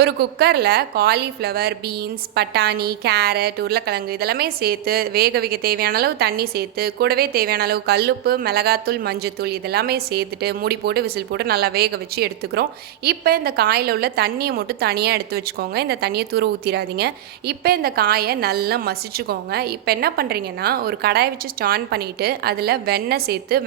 ஒரு குக்கரில் cauliflower, beans, பட்டாணி, கேரட், உருளைக்கிழங்கு இதெல்லாமே சேர்த்து வேக வைக்க தேவையான அளவு தண்ணி சேர்த்து, கூடவே தேவையான அளவு கல்லுப்பு, மிளகாத்தூள், மஞ்சத்தூள் இதெல்லாமே சேர்த்துட்டு மூடி போட்டு விசில் போட்டு நல்லா வேக வச்சு எடுத்துக்கிறோம். இப்போ இந்த காயில் உள்ள தண்ணியை மட்டும் தனியாக எடுத்து வச்சுக்கோங்க. இந்த தண்ணியை தூர ஊற்றிடாதீங்க. இப்போ இந்த காயை நல்லா மசிச்சுக்கோங்க. இப்போ என்ன பண்ணுறீங்கன்னா, ஒரு கடாயை வச்சு ஸ்டான் பண்ணிவிட்டு அதில் வெண்ணெய் சேர்த்து,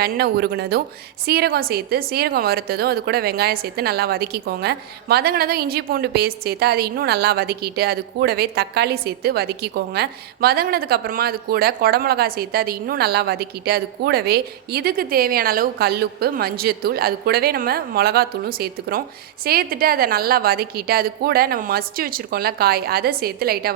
வெண்ணெய் உருகுனதும் சீரகம் சேர்த்து, சீரகம் வறுத்ததும் அது கூட வெங்காயம் சேர்த்து நல்லா வதக்கிக்கோங்க. வதங்கினதும் இஞ்சி பூண்டு பேஸ்ட் சேர்த்து அதை இன்னும் நல்லா வதக்கிட்டு அது கூடவே தக்காளி சேர்த்து வதக்கிக்கோங்க. வதங்கினதுக்கப்புறமா அது கூட குடமிளகா சேர்த்து அது இன்னும் நல்லா வதக்கிட்டு அது கூடவே இதுக்கு தேவையான அளவு கல்லுப்பு, மஞ்சத்தூள், அது கூடவே நம்ம மிளகாத்தூளும் சேர்த்துக்கிறோம். சேர்த்துட்டு அதை நல்லா வதக்கிட்டு அது கூட நம்ம மசிச்சு வச்சுருக்கோம்ல காய், அதை சேர்த்து லைட்டாக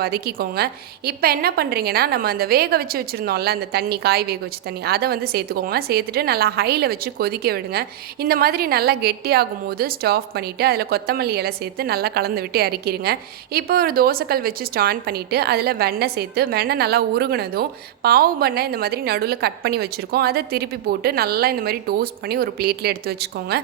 வதக்கிக்கோங்க. இப்போ என்ன பண்ணுறீங்கன்னா, நம்ம அந்த வேக வச்சு வச்சுருந்தோம்ல அந்த தண்ணி, காய் வேக வச்ச தண்ணி, அதை வந்து சேர்த்துக்கோங்க. சேர்த்துட்டு நல்லா ஹையில் வச்சு கொதிக்க விடுங்க. இந்த மாதிரி நல்லா கெட்டியாகும் போது ஸ்டவ் பண்ணிவிட்டு அதில் கொத்தமல்லி இலை சேர்த்து நல்லா கலந்து விட்டு இறக்கிடுங்க. இப்போ ஒரு தோசைக்கல் வச்சு ஸ்டான் பண்ணிவிட்டு அதில் வெண்ணெய் சேர்த்து, வெண்ணெய் நல்லா உருகுனதும் பாவு பண்ணை இந்த மாதிரி நடுவில் கட் பண்ணி வச்சுருக்கோம், அதை திருப்பி போட்டு நல்லா இந்த மாதிரி டோஸ்ட் பண்ணி ஒரு பிளேட்டில் எடுத்து வச்சுக்கோங்க.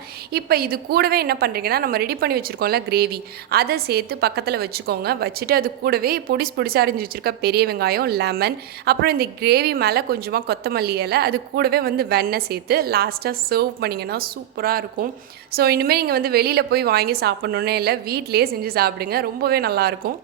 இப்போ இது கூடவே என்ன பண்ணுறீங்கன்னா, நம்ம ரெடி பண்ணி வச்சுருக்கோம்ல கிரேவி, அதை சேர்த்து பக்கத்தில் வச்சுக்கோங்க. வச்சுட்டு அது கூடவே பொடிசாக அரிஞ்சு வச்சுருக்க பெரிய வெங்காயம், லெமன், அப்புறம் இந்த கிரேவி மேலே கொஞ்சமாக கொத்தமல்லி இலை, அது கூடவே வந்து வெண்ணெய் சேர்த்து லாஸ்ட்டாக சர்வ் பண்ணிங்கன்னா சூப்பராக இருக்கும். ஸோ இனிமேல் நீங்கள் வந்து வெளியில் போய் வாங்கி சாப்பிட்ணுன்னே இல்லை, வீட்டிலேயே செஞ்சு சாப்பிடுங்க. ரொம்பவே நல்லாயிருக்கும்.